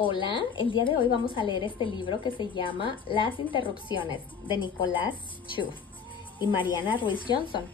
Hola, el día de hoy vamos a leer este libro que se llama Las interrupciones, de Nicolás Chuff y Mariana Ruiz Johnson.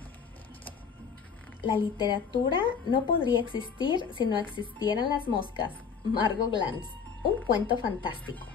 La literatura no podría existir si no existieran las moscas. Margot Glantz. Un cuento fantástico.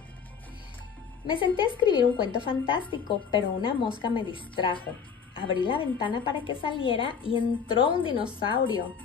Me senté a escribir un cuento fantástico, pero una mosca me distrajo. Abrí la ventana para que saliera y entró un dinosaurio.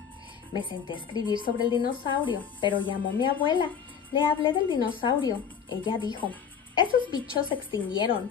Me senté a escribir sobre el dinosaurio, pero llamó mi abuela. Le hablé del dinosaurio. Ella dijo, esos bichos se extinguieron.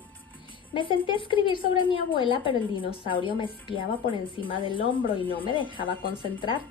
Me senté a escribir sobre mi abuela, pero el dinosaurio me espiaba por encima del hombro y no me dejaba concentrar.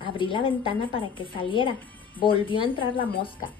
Abrí la ventana para que saliera. Volvió a entrar la mosca.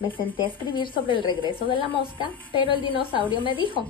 Me senté a escribir sobre el regreso de la mosca, pero el dinosaurio me dijo,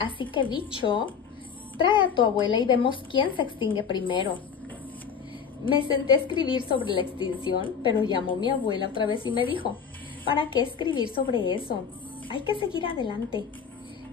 así que bicho, trae a tu abuela y vemos quién se extingue primero. Me senté a escribir sobre la extinción, pero llamó mi abuela otra vez y me dijo, ¿para qué escribir sobre eso? Hay que seguir adelante.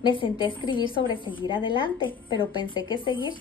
Me senté a escribir sobre seguir adelante, pero pensé que seguir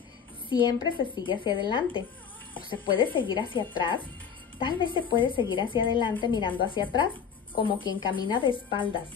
siempre se sigue hacia adelante. ¿O se puede seguir hacia atrás? Tal vez se puede seguir hacia adelante mirando hacia atrás, como quien camina de espaldas.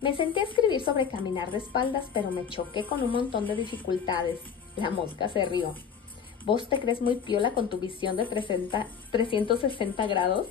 Me senté a escribir sobre caminar de espaldas, pero me choqué con un montón de dificultades. La mosca se rió. ¿Vos te crees muy piola con tu visión de 360 grados?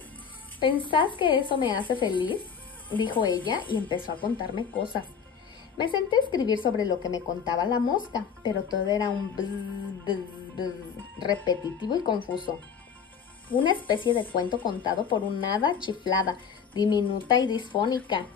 ¿Pensás que eso me hace feliz? Dijo ella y empezó a contarme cosas. Me senté a escribir sobre lo que me contaba la mosca, pero todo era un bzz, bzz, bzz, repetitivo y confuso. Una especie de cuento contado por una hada chiflada, diminuta y disfónica.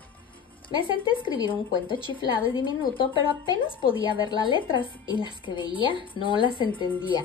Me senté a escribir un cuento chiflado y diminuto, pero apenas podía ver las letras, y las que veía no las entendía.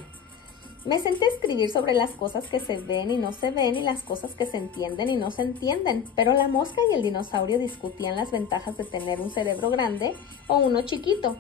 Me senté a escribir sobre las cosas que se ven y no se ven, y las cosas que se entienden y no se entienden, pero la mosca y el dinosaurio discutían las ventajas de tener un cerebro grande o uno chiquito.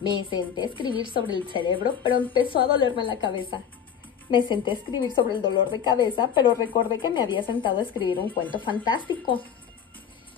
Me senté a escribir sobre el cerebro, pero empezó a dolerme la cabeza. Me senté a escribir sobre el dolor de cabeza, pero recordé que me había sentado a escribir un cuento fantástico.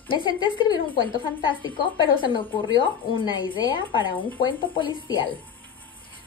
Me senté a escribir un cuento fantástico, pero se me ocurrió una idea para un cuento policial.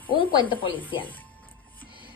Un cuento policial.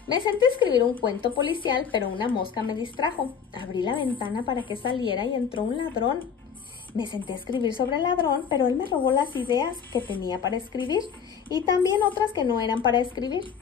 Me senté a escribir un cuento policial, pero una mosca me distrajo. Abrí la ventana para que saliera y entró un ladrón. Me senté a escribir sobre el ladrón, pero él me robó las ideas que tenía para escribir y también otras que no eran para escribir.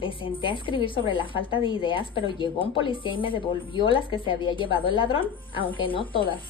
Me senté a escribir sobre la falta de ideas, pero llegó un policía y me devolvió las que se había llevado el ladrón, aunque no todas.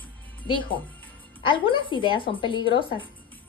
Dijo, algunas ideas son peligrosas,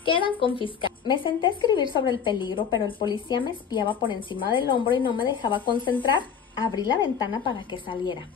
quedan confiscadas. Me senté a escribir sobre el peligro, pero el policía me espiaba por encima del hombro y no me dejaba concentrar. Abrí la ventana para que saliera.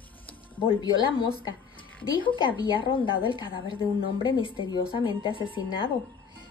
Volvió la mosca. Dijo que había rondado el cadáver de un hombre misteriosamente asesinado.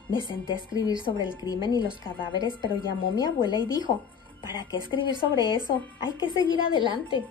Me senté a escribir sobre el crimen y los cadáveres, pero llamó mi abuela y dijo, ¿para qué escribir sobre eso? Hay que seguir adelante.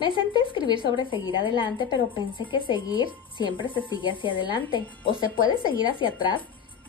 Me senté a escribir sobre seguir adelante, pero pensé que seguir siempre se sigue hacia adelante. ¿O se puede seguir hacia atrás?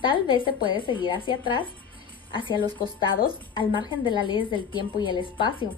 Tal vez se puede seguir hacia atrás, hacia los costados, al margen de las leyes del tiempo y el espacio.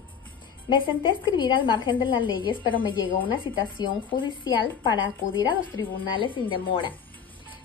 Me senté a escribir al margen de las leyes, pero me llegó una citación judicial para acudir a los tribunales sin demora.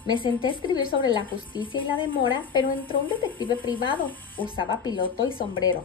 Me senté a escribir sobre la justicia y la demora, pero entró un detective privado. Usaba piloto y sombrero.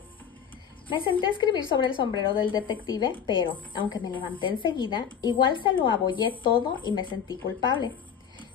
Me senté a escribir sobre el sombrero del detective, pero, aunque me levanté enseguida, igual se lo abollé todo y me sentí culpable.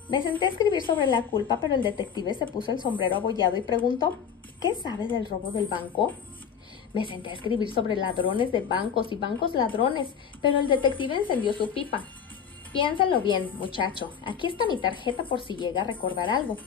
Me senté a escribir sobre la culpa, pero el detective se puso el sombrero abollado y preguntó, ¿qué sabes del robo del banco? Me senté a escribir sobre ladrones de bancos y bancos ladrones, pero el detective encendió su pipa. Piénsalo bien, muchacho, aquí está mi tarjeta por si llega a recordar algo.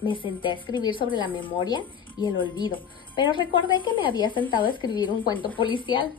Me senté a escribir sobre la memoria y el olvido, pero recordé que me había sentado a escribir un cuento policial.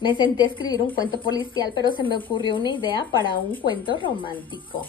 Me senté a escribir un cuento policial, pero se me ocurrió una idea para un cuento romántico.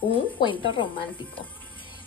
Un cuento romántico.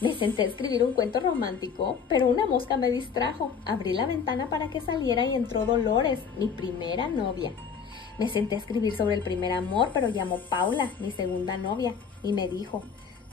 Me senté a escribir un cuento romántico, pero una mosca me distrajo. Abrí la ventana para que saliera y entró Dolores, mi primera novia. Me senté a escribir sobre el primer amor, pero llamó Paula, mi segunda novia, y me dijo,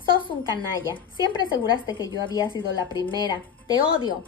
sos un canalla, siempre aseguraste que yo había sido la primera, te odio.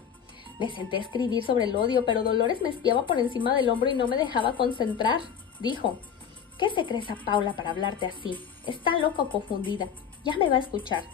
Me senté a escribir sobre el odio, pero Dolores me espiaba por encima del hombro y no me dejaba concentrar. Dijo, ¿qué se cree esa Paula para hablarte así? Está loca o confundida, ya me va a escuchar.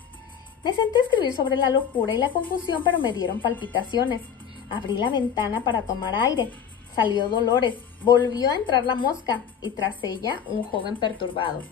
Me senté a escribir sobre la locura y la confusión, pero me dieron palpitaciones. Abrí la ventana para tomar aire. Salió Dolores, volvió a entrar la mosca y tras ella un joven perturbado.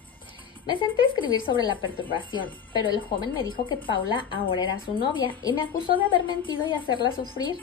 Me senté a escribir sobre la perturbación, pero el joven me dijo que Paula ahora era su novia y me acusó de haber mentido y hacerla sufrir.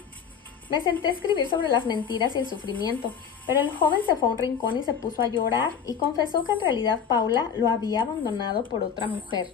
Me senté a escribir sobre las mentiras y el sufrimiento, pero el joven se fue a un rincón y se puso a llorar y confesó que en realidad Paula lo había abandonado por otra mujer.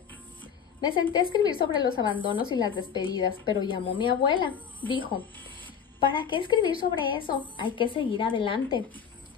Me senté a escribir sobre los abandonos y las despedidas, pero llamó mi abuela. Dijo, ¿para qué escribir sobre eso? Hay que seguir adelante.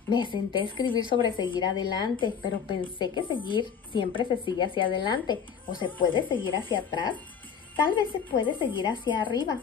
Me senté a escribir sobre seguir adelante, pero pensé que seguir siempre se sigue hacia adelante, o se puede seguir hacia atrás. Tal vez se puede seguir hacia arriba,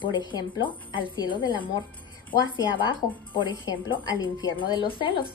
por ejemplo, al cielo del amor, o hacia abajo, por ejemplo, al infierno de los celos.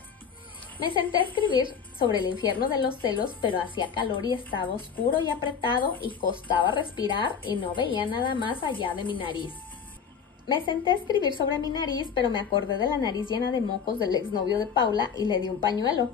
Me senté a escribir sobre el infierno de los celos, pero hacía calor y estaba oscuro y apretado y costaba respirar y no veía nada más allá de mi nariz. Me senté a escribir sobre mi nariz, pero me acordé de la nariz llena de mocos del exnovio de Paula y le di un pañuelo.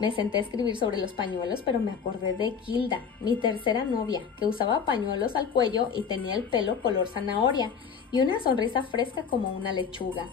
Me senté a escribir sobre los pañuelos, pero me acordé de Gilda, mi tercera novia, que usaba pañuelos al cuello y tenía el pelo color zanahoria y una sonrisa fresca como una lechuga.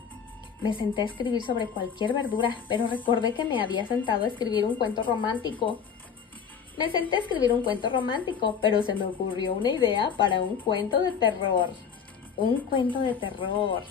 Me senté a escribir sobre cualquier verdura, pero recordé que me había sentado a escribir un cuento romántico. Me senté a escribir un cuento romántico, pero se me ocurrió una idea para un cuento de terror. Un cuento de terror.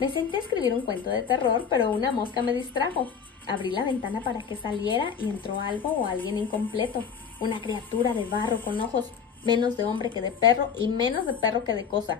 Me senté a escribir un cuento de terror, pero una mosca me distrajo. Abrí la ventana para que saliera y entró algo o alguien incompleto. Una criatura de barro con ojos, menos de hombre que de perro y menos de perro que de cosa.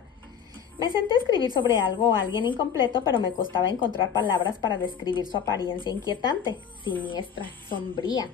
Me senté a escribir sobre algo o alguien incompleto, pero me costaba encontrar palabras para describir su apariencia inquietante, siniestra, sombría.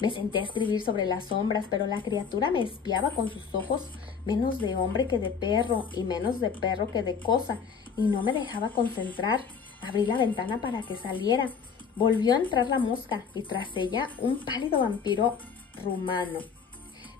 Me senté a escribir sobre las sombras, pero la criatura me espiaba con sus ojos, menos de hombre que de perro y menos de perro que de cosa, y no me dejaba concentrar. Abrí la ventana para que saliera. Volvió a entrar la mosca y tras ella un pálido vampiro rumano.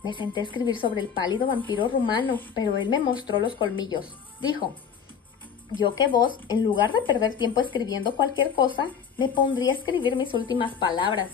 Me senté a escribir sobre el pálido vampiro rumano, pero él me mostró los colmillos. Dijo, yo que vos, en lugar de perder tiempo escribiendo cualquier cosa, me pondría a escribir mis últimas palabras.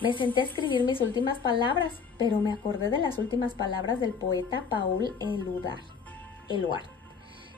Me senté a escribir mis últimas palabras, pero me acordé de las últimas palabras del poeta Paul Eluard.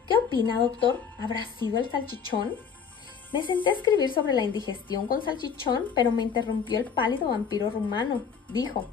¿Qué opina, doctor? ¿Habrá sido el salchichón? Me senté a escribir sobre la indigestión con salchichón, pero me interrumpió el pálido vampiro rumano. Dijo,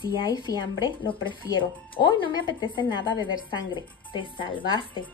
si hay fiambre, lo prefiero. Hoy no me apetece nada beber sangre. Te salvaste.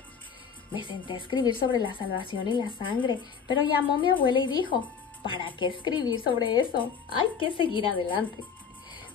Me senté a escribir sobre la salvación y la sangre, pero llamó mi abuela y dijo, ¿para qué escribir sobre eso? Hay que seguir adelante.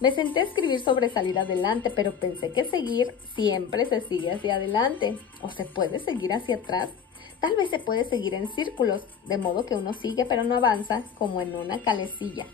Me senté a escribir sobre salir adelante, pero pensé que seguir siempre se sigue hacia adelante. ¿O se puede seguir hacia atrás? Tal vez se puede seguir en círculos, de modo que uno sigue pero no avanza, como en una calecilla.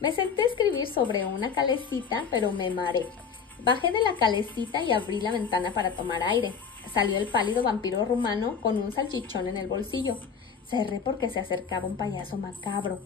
Me senté a escribir sobre una calecita, pero me mareé. Bajé de la calecita y abrí la ventana para tomar aire. Salió el pálido vampiro rumano con un salchichón en el bolsillo. Cerré porque se acercaba un payaso macabro.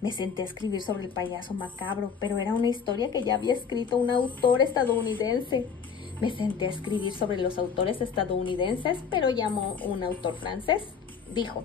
Me senté a escribir sobre el payaso macabro, pero era una historia que ya había escrito un autor estadounidense. Me senté a escribir sobre los autores estadounidenses, pero llamó un autor francés. Dijo,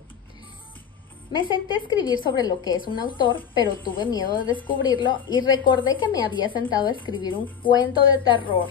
me senté a escribir sobre lo que es un autor, pero tuve miedo de descubrirlo y recordé que me había sentado a escribir un cuento de terror.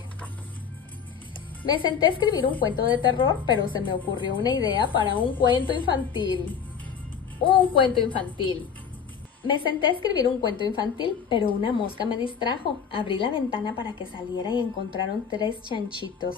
Me senté a escribir un cuento de terror, pero se me ocurrió una idea para un cuento infantil. Un cuento infantil. Me senté a escribir un cuento infantil, pero una mosca me distrajo. Abrí la ventana para que saliera y encontraron 3 chanchitos.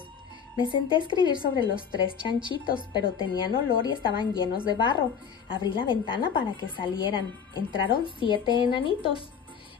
Me senté a escribir sobre los 3 chanchitos, pero tenían olor y estaban llenos de barro. Abrí la ventana para que salieran. Entraron 7 enanitos.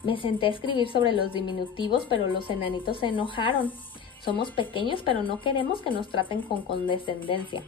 Me senté a escribir sobre los diminutivos, pero los enanitos se enojaron. Somos pequeños, pero no queremos que nos traten con condescendencia.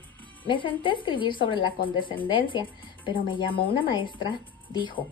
Me senté a escribir sobre la condescendencia, pero me llamó una maestra. Dijo,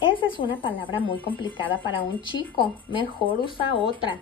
esa es una palabra muy complicada para un chico, mejor usa otra.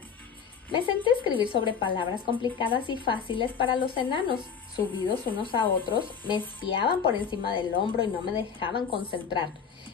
Me senté a escribir sobre palabras complicadas y fáciles para los enanos. Subidos unos a otros, me espiaban por encima del hombro y no me dejaban concentrar.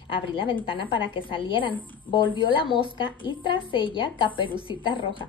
Abrí la ventana para que salieran. Volvió la mosca y tras ella Caperucita Roja.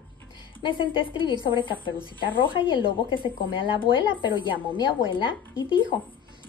Me senté a escribir sobre Caperucita Roja y el lobo que se come a la abuela, pero llamó mi abuela y dijo,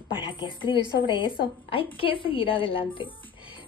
¿para qué escribir sobre eso? Hay que seguir adelante.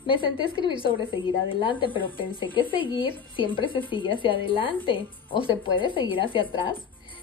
Me senté a escribir sobre seguir adelante, pero pensé que seguir siempre se sigue hacia adelante. ¿O se puede seguir hacia atrás?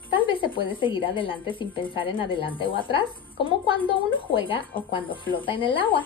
Tal vez se puede seguir adelante sin pensar en adelante o atrás, como cuando uno juega o cuando flota en el agua.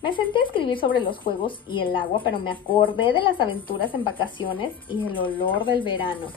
Me senté a escribir sobre los juegos y el agua, pero me acordé de las aventuras en vacaciones y el olor del verano.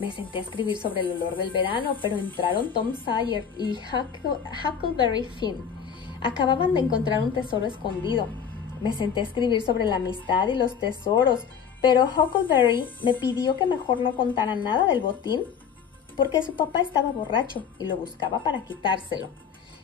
Me senté a escribir sobre el olor del verano, pero entraron Tom Sawyer y Huckleberry Finn. Acababan de encontrar un tesoro escondido. Me senté a escribir sobre la amistad y los tesoros, pero Huckleberry me pidió que mejor no contara nada del botín porque su papá estaba borracho y lo buscaba para quitárselo.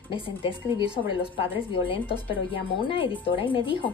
Me senté a escribir sobre los padres violentos, pero llamó una editora y me dijo: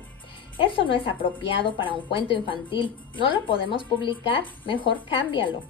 «Eso no es apropiado para un cuento infantil, no lo podemos publicar, mejor cámbialo».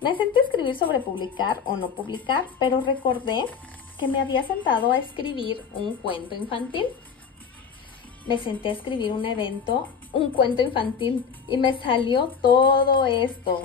Me senté a escribir sobre publicar o no publicar, pero recordé que me había sentado a escribir un cuento infantil. Me senté a escribir un cuento infantil, y me salió todo esto.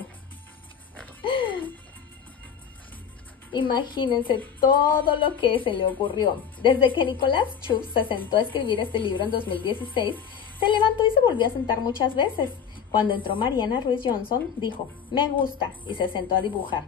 Imagínense todo lo que se le ocurrió. Desde que Nicholas Chuff se sentó a escribir este libro en 2016, se levantó y se volvió a sentar muchas veces. Cuando entró Mariana Ruiz Johnson, dijo: «Me gusta», y se sentó a dibujar.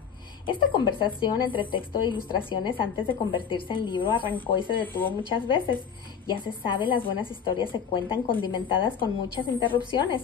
Esta conversación entre texto e ilustraciones antes de convertirse en libro arrancó y se detuvo muchas veces. Ya se sabe, las buenas historias se cuentan condimentadas con muchas interrupciones.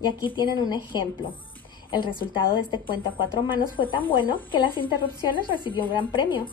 Y aquí tienen un ejemplo. El resultado de este cuento a 4 manos fue tan bueno que Las interrupciones recibió un gran premio.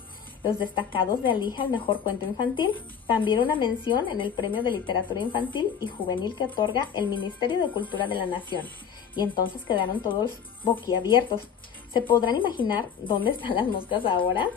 Los destacados de Alija al mejor cuento infantil. También una mención en el Premio de Literatura Infantil y Juvenil que otorga el Ministerio de Cultura de la Nación. Y entonces quedaron todos boquiabiertos. ¿Se podrán imaginar dónde están las moscas ahora?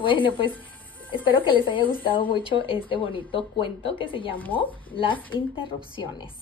Bueno, pues espero que les haya gustado mucho este bonito cuento que se llamó Las interrupciones,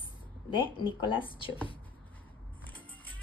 de Nicholas Chuff.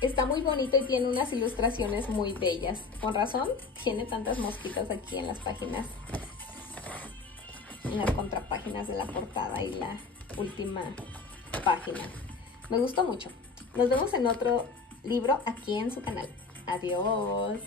Está muy bonito y tiene unas ilustraciones muy bellas. Con razón, tiene tantas mosquitas aquí en las páginas, en las contrapáginas de la portada y la última página. Me gustó mucho. Nos vemos en otro libro aquí en su canal. Adiós.